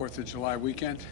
4th of July weekend.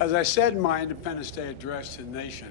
As I said in my Independence Day address to the nation,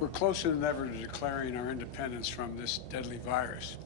we're closer than ever to declaring our independence from this deadly virus.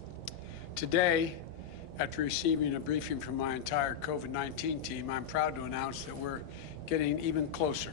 Today, after receiving a briefing from my entire COVID-19 team, I'm proud to announce that we're getting even closer.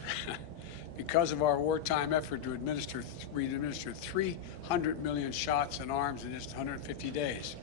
Because of our wartime effort to administer 300 million shots in arms in just 150 days.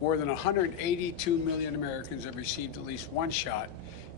More than 182 million Americans have received at least one shot,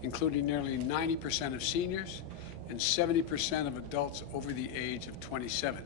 including nearly 90% of seniors and 70% of adults over the age of 27.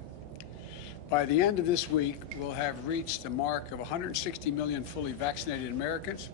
By the end of this week, we'll have reached the mark of 160 million fully vaccinated Americans,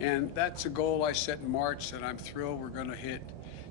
and that's a goal I set in March that I'm thrilled we're going to hit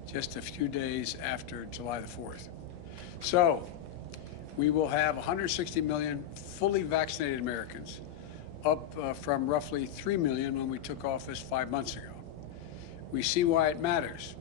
just a few days after July the 4th. So we will have 160 million fully vaccinated Americans, up from roughly 3 million when we took office 5 months ago. We see why it matters.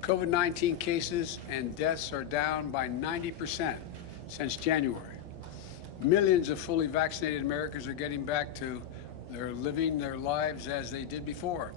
COVID-19 cases and deaths are down by 90% since January. Millions of fully vaccinated Americans are getting back to living their lives as they did before.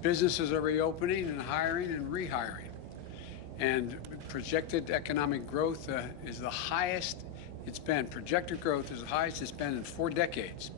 Businesses are reopening and hiring and rehiring. And projected economic growth is the highest it's been. Projected growth is the highest it's been in 4 decades.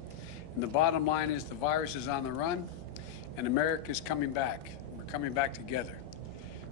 And the bottom line is the virus is on the run and America is coming back. We're coming back together.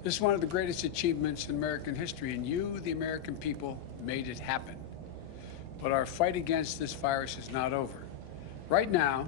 This is one of the greatest achievements in American history, and you, the American people, made it happen. But our fight against this virus is not over. Right now,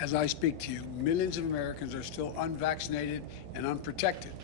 as I speak to you, millions of Americans are still unvaccinated and unprotected.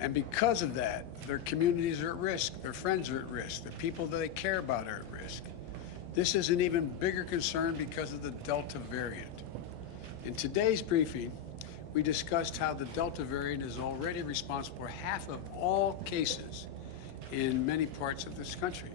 And because of that, their communities are at risk, their friends are at risk, the people that they care about are at risk. This is an even bigger concern because of the Delta variant. In today's briefing, we discussed how the Delta variant is already responsible for half of all cases in many parts of this country.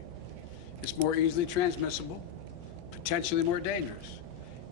It's more easily transmissible, potentially more dangerous.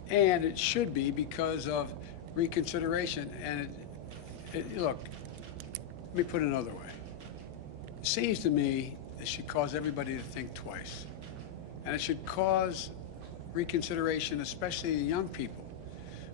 And it should be because of reconsideration. And look, let me put it another way. It seems to me it should cause everybody to think twice. And it should cause reconsideration, especially young people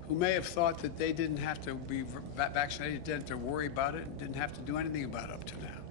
who may have thought that they didn't have to be vaccinated, didn't have to worry about it, and didn't have to do anything about it up to now.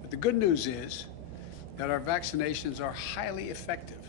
But the good news is that our vaccinations are highly effective.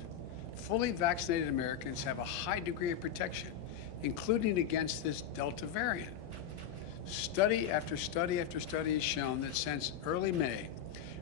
Fully vaccinated Americans have a high degree of protection, including against this Delta variant. Study after study after study has shown that since early May,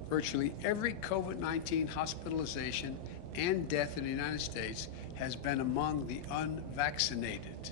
virtually every COVID-19 hospitalization and death in the United States has been among the unvaccinated.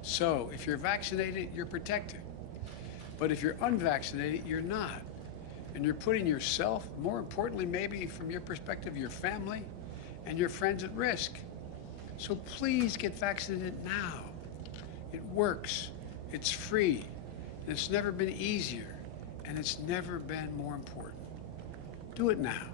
So if you're vaccinated, you're protected. But if you're unvaccinated, you're not. And you're putting yourself, more importantly, maybe from your perspective, your family and your friends at risk. So please get vaccinated now. It works, it's free, and it's never been easier, and it's never been more important. Do it now,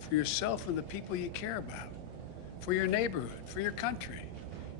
for yourself and the people you care about, for your neighborhood, for your country.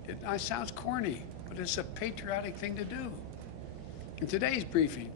It sounds corny, but it's a patriotic thing to do. In today's briefing,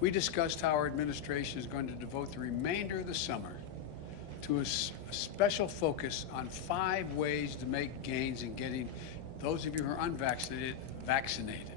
we discussed how our administration is going to devote the remainder of the summer to a special focus on 5 ways to make gains in getting those of you who are unvaccinated vaccinated.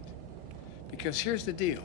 Because here's the deal.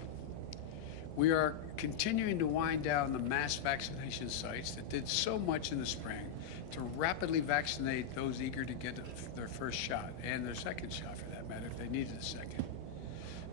We are continuing to wind down the mass vaccination sites that did so much in the spring to rapidly vaccinate those eager to get their first shot and their second shot, for that matter, if they needed a second.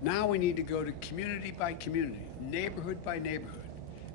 Now we need to go to community by community, neighborhood by neighborhood,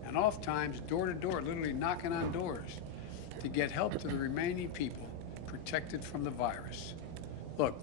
and oftentimes door to door, literally knocking on doors to get help to the remaining people protected from the virus. Look,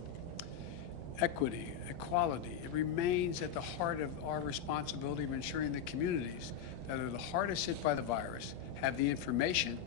equity, equality, it remains at the heart of our responsibility of ensuring the communities that are the hardest hit by the virus have the information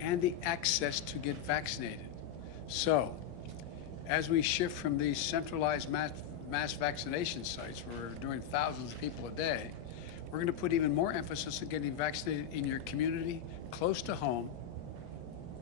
and the access to get vaccinated. So, as we shift from these centralized mass vaccination sites where we're doing thousands of people a day, we're going to put even more emphasis on getting vaccinated in your community, close to home,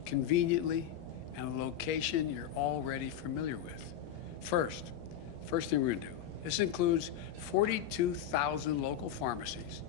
conveniently, and a location you're already familiar with. First thing we're going to do, this includes 42,000 local pharmacies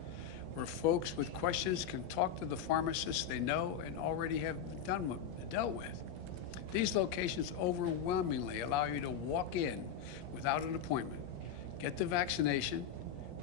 where folks with questions can talk to the pharmacists they know and already have dealt with. These locations overwhelmingly allow you to walk in without an appointment, get the vaccination,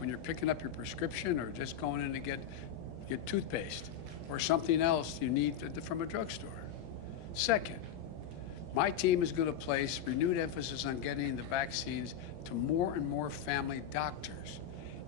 when you're picking up your prescription or just going in to get toothpaste or something else you need from a drugstore. Second, my team is going to place renewed emphasis on getting the vaccines to more and more family doctors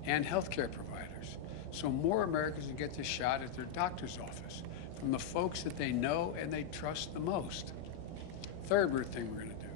and healthcare providers, so more Americans can get the shot at their doctor's office from the folks that they know and they trust the most. Third thing we're going to do,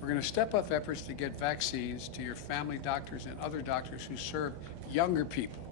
we're going to step up efforts to get vaccines to your family doctors and other doctors who serve younger people,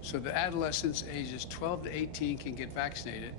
so that adolescents ages 12 to 18 can get vaccinated,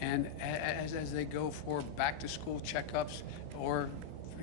and as they go for back-to-school checkups or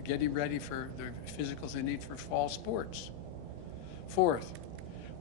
getting ready for the physicals they need for fall sports. Fourth,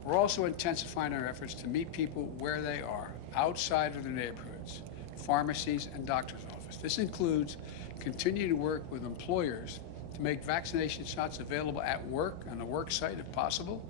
we're also intensifying our efforts to meet people where they are, outside of their neighborhoods, pharmacies, and doctor's offices. This includes continuing to work with employers to make vaccination shots available at work, on the work site if possible,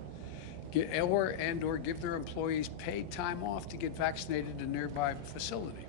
or give their employees paid time off to get vaccinated in a nearby facility.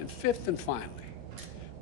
And fifth and finally,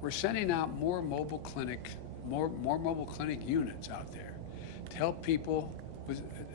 we're sending out more mobile clinic units out there to help people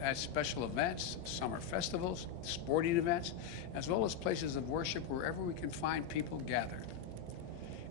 at special events, summer festivals, sporting events, as well as places of worship wherever we can find people gathered.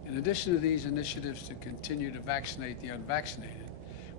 In addition to these initiatives to continue to vaccinate the unvaccinated,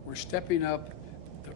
we're stepping up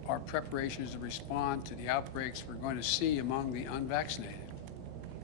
our preparations to respond to the outbreaks we're going to see among the unvaccinated.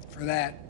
For that,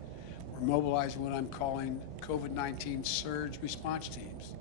we're mobilizing what I'm calling COVID-19 surge response teams.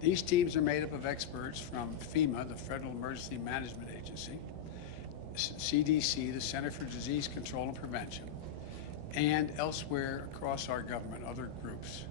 These teams are made up of experts from FEMA, the Federal Emergency Management Agency, CDC, the Center for Disease Control and Prevention, and elsewhere across our government, other groups.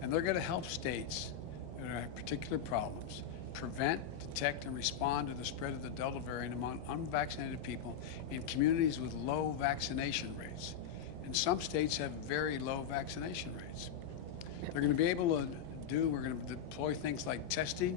And they're going to help states that have particular problems prevent, detect, and respond to the spread of the Delta variant among unvaccinated people in communities with low vaccination rates. And some states have very low vaccination rates. They're going to be able to we're going to deploy things like testing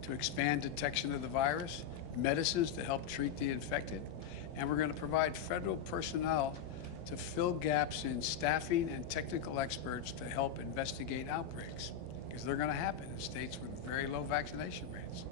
to expand detection of the virus, medicines to help treat the infected, and we're going to provide federal personnel to fill gaps in staffing and technical experts to help investigate outbreaks, because they're going to happen in states with very low vaccination rates.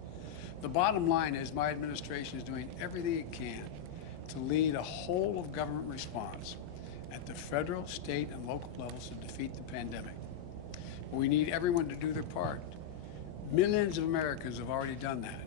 The bottom line is my administration is doing everything it can to lead a whole of government response at the federal, state, and local levels to defeat the pandemic. But we need everyone to do their part. Millions of Americans have already done that.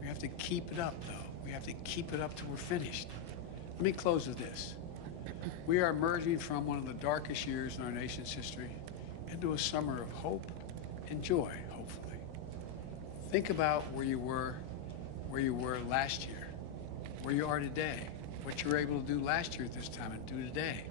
We have to keep it up, though. We have to keep it up till we're finished. Let me close with this. We are emerging from one of the darkest years in our nation's history into a summer of hope and joy, hopefully. Think about where you were last year, where you are today, what you were able to do last year at this time and do today.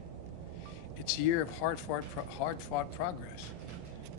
It's a year of hard-fought progress.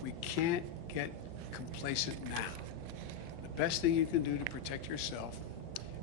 We can't get complacent now. The best thing you can do to protect yourself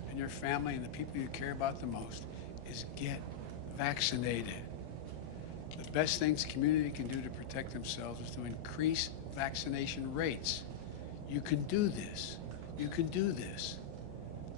and your family and the people you care about the most is get vaccinated. The best things the community can do to protect themselves is to increase vaccination rates. You can do this. You can do this.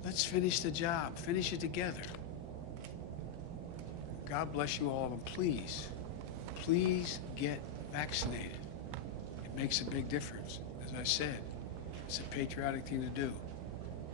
Let's finish the job. Finish it together. God bless you all, and please, please get vaccinated. It makes a big difference. As I said, it's a patriotic thing to do.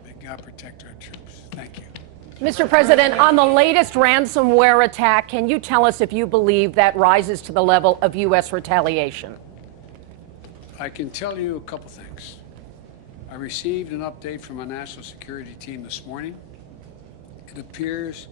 May God protect our troops. Thank you. Mr. President, on the latest ransomware attack, can you tell us if you believe that rises to the level of U.S. retaliation? I can tell you a couple things. I received an update from a national security team this morning. It appears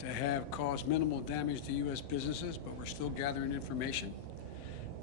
to have caused minimal damage to U.S. businesses, but we're still gathering information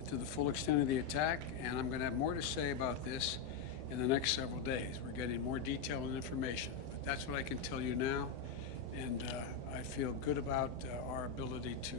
to the full extent of the attack, and I'm going to have more to say about this in the next several days. We're getting more detail and information, but that's what I can tell you now, and I feel good about our ability to...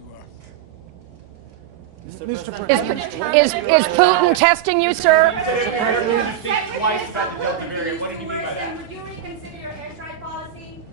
Mr. President, is Putin testing you, sir? Mr. President, you speak twice about the Delta variant. What do you mean by that? Would you reconsider your airstrike policy?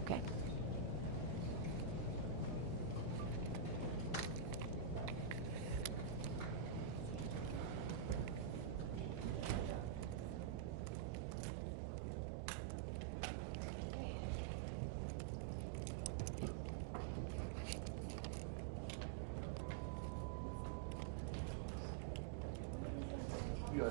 Okay.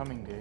coming days.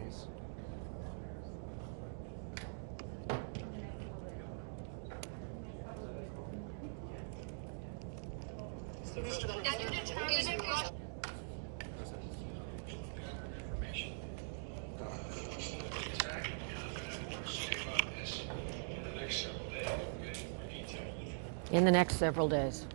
In the next several days.